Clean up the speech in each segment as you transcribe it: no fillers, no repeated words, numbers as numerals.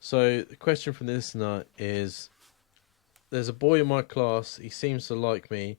So the question from the listener is: there's a boy in my class. He seems to like me,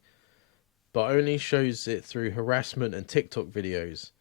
but only shows it through harassment and TikTok videos.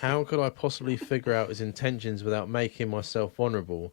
How could I possibly figure out his intentions without making myself vulnerable?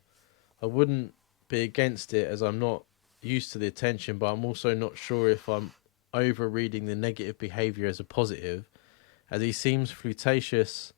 I wouldn't be against it as I'm not used to the attention, but I'm also not sure if I'm over reading the negative behaviour as a positive, as he seems flirtatious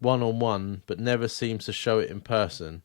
one-on-one, but never seems to show it in person.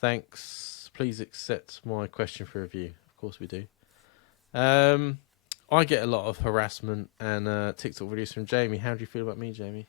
Thanks. Please accept my question for review. Of course we do. I get a lot of harassment and TikTok videos from Jamie. How do you feel about me, Jamie?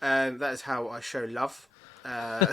That is how I show love. I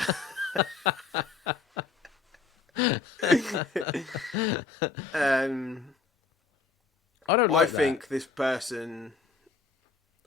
don't like that. I think this person...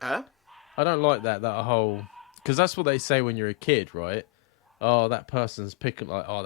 Huh? I don't like that whole... Because that's what they say when you're a kid, right? Oh, that person's picking... Like, oh,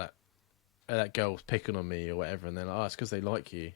that girl's picking on me or whatever. And they're like, oh, it's because they like you.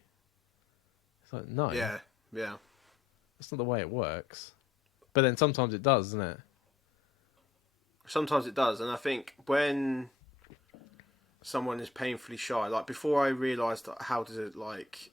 It's like, no. Yeah. That's not the way it works. But then sometimes it does, doesn't it? Sometimes it does. And I think when someone is painfully shy, like before I realised how to like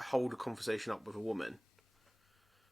hold a conversation up with a woman,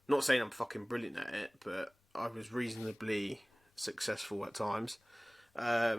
not saying I'm fucking brilliant at it, but I was reasonably successful at times. I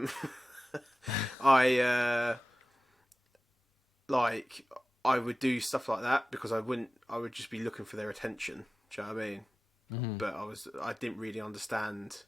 would do stuff like that because I would just be looking for their attention. Do you know what I mean? Mm-hmm. But I didn't really understand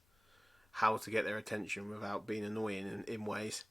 how to get their attention without being annoying in ways.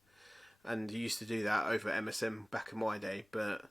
And you used to do that over MSN back in my day, but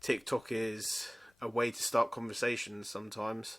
TikTok is a way to start conversations sometimes.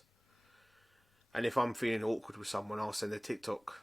And if I'm feeling awkward with someone, I'll send a TikTok,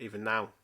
even now.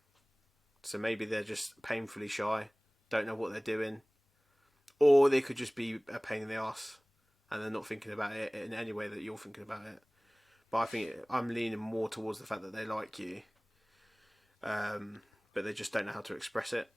So maybe they're just painfully shy, don't know what they're doing. Or they could just be a pain in the ass and they're not thinking about it in any way that you're thinking about it. But I think I'm leaning more towards the fact that they like you. But they just don't know how to express it.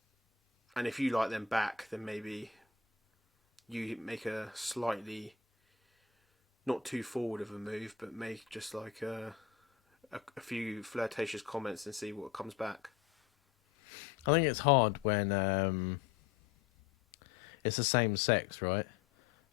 And if you like them back, then maybe you make a slightly, not too forward of a move, but make just like a few flirtatious comments and see what comes back. I think it's hard when it's the same sex, right?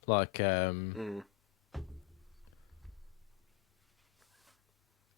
Like,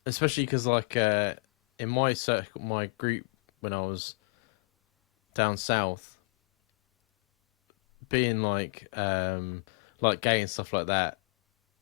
especially because like in my circle, my group when I was down south, being like gay and stuff like that,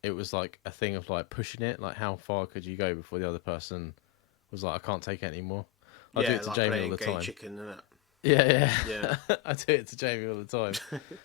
it was like a thing of like pushing it, like how far could you go before the other person was like, I can't take it anymore. I do it to Jamie all the time. Chicken, innit? Yeah. I do it to Jamie all the time.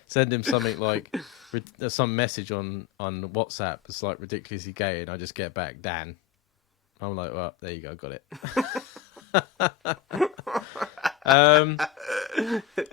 Send him something like some message on WhatsApp. It's like ridiculously gay, and I just get back Dan. I'm like, well, there you go, got it. I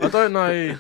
don't know.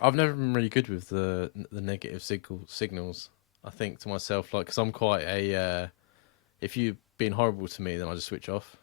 I've never been really good with the negative signals. I think to myself, like, because I'm quite a. If you've been horrible to me, then I just switch off.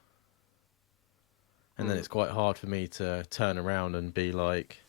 And then it's quite hard for me to turn around and be like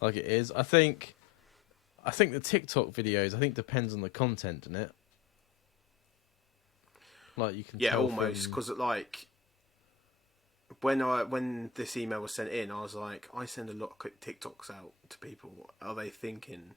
it is. I think the TikTok videos, depends on the content, doesn't it? Like you can tell almost, because like when this email was sent in, I was like, I send a lot of TikToks out to people. Are they thinking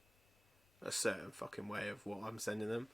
a certain fucking way of what I'm sending them?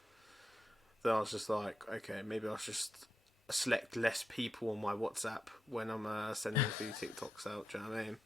Then I was just like, okay, maybe I'll just select less people on my WhatsApp when I'm sending a few TikToks out. Do you know what I mean?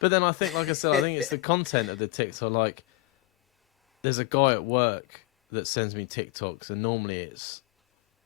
But then I think, like I said, I think it's the content of the TikTok. Like, there's a guy at work that sends me TikToks, and normally it's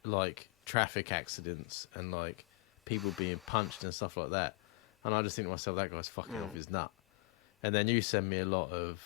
like traffic accidents and like people being punched and stuff like that. And I just think to myself, that guy's fucking off his nut. And then you send me a lot of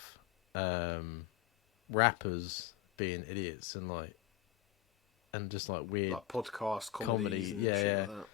rappers being idiots and like. And just like weird like podcast comedy, yeah. like that.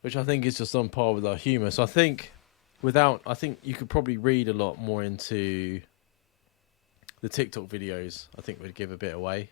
Which I think is just on par with our humour. So I think you could probably read a lot more into the TikTok videos. I think would give a bit away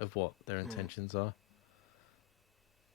of what their intentions are.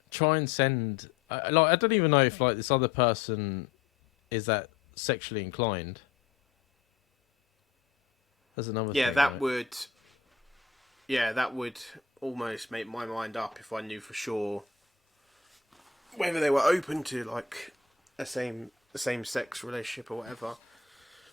Try and send I don't even know if like this other person is that sexually inclined. There's another thing, that right? would. yeah, that would almost make my mind up if I knew for sure whether they were open to like a same sex relationship or whatever.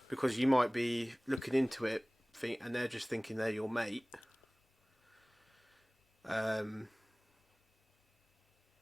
Because you might be looking into it, and they're just thinking they're your mate.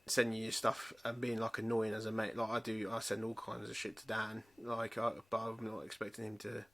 Sending you stuff and being like annoying as a mate, like I do. I send all kinds of shit to Dan, but I'm not expecting him to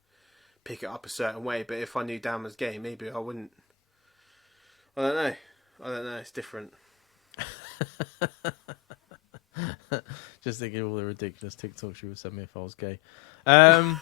pick it up a certain way. But if I knew Dan was gay, maybe I wouldn't. I don't know. I don't know. It's different. Just thinking of all the ridiculous TikToks you would send me if I was gay. Not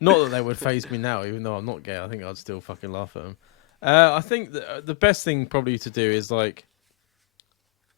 that they would faze me now, even though I'm not gay. I think I'd still fucking laugh at them. I think the best thing probably to do is like,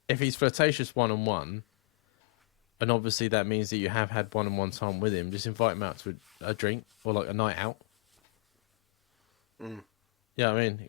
if he's flirtatious one-on-one, and obviously that means that you have had one-on-one time with him, just invite him out to a drink or like a night out. Yeah, I mean,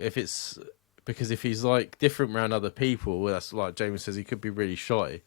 because if he's like different around other people, well, that's like Jamie says, he could be really shy.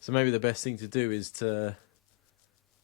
So maybe the best thing to do is to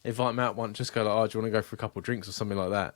invite him out once, just go like, oh, do you want to go for a couple of drinks or something like that?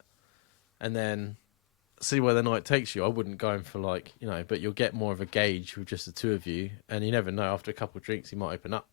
And then see where the night takes you. I wouldn't go in for like, but you'll get more of a gauge with just the two of you. And you never know, after a couple of drinks, he might open up.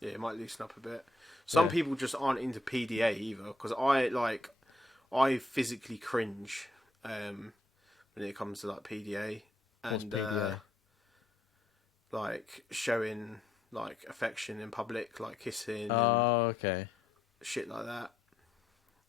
Yeah, it might loosen up a bit. Some people just aren't into PDA either, because I physically cringe when it comes to like PDA. What's PDA? Like showing like affection in public, like kissing. Oh, okay. Shit like that.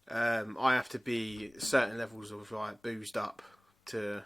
I have to be certain levels of like boozed up to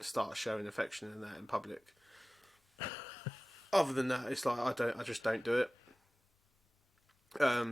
start showing affection in that in public. Other than that, it's like I just don't do it.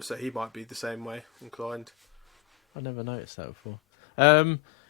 So he might be the same way inclined. I never noticed that before.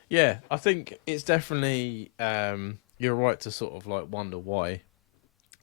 Yeah, I think it's definitely you're right to sort of like wonder why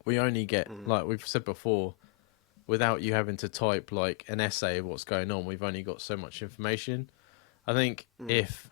we only get like we've said before, without you having to type like an essay of what's going on, we've only got so much information. I think if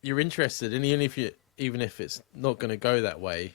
you're interested, and even if it's not going to go that way,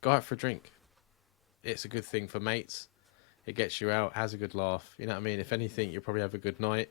go out for a drink. It's a good thing for mates. It gets you out, has a good laugh. You know what I mean? If anything, you'll probably have a good night,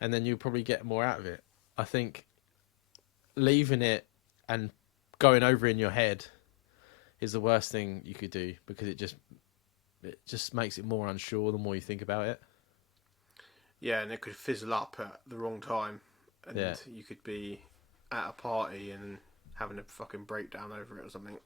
and then you'll probably get more out of it. I think leaving it and going over in your head is the worst thing you could do, because it just makes it more unsure the more you think about it. Yeah, and it could fizzle up at the wrong time, and you could be at a party and having a fucking breakdown over it or something,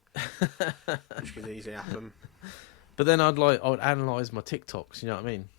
which could easily happen. But then I'd analyse my TikToks. You know what I mean?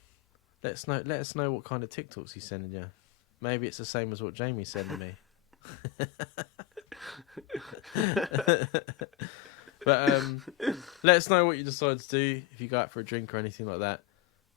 Let us know what kind of TikToks he's sending you. Maybe it's the same as what Jamie's sending me. But let us know what you decide to do if you go out for a drink or anything like that.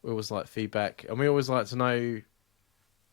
We always like feedback, and we always like to know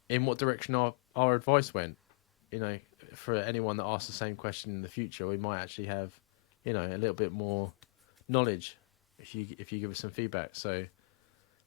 in what direction our advice went. For anyone that asks the same question in the future, we might actually have, a little bit more knowledge if you give us some feedback. So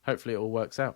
hopefully it all works out.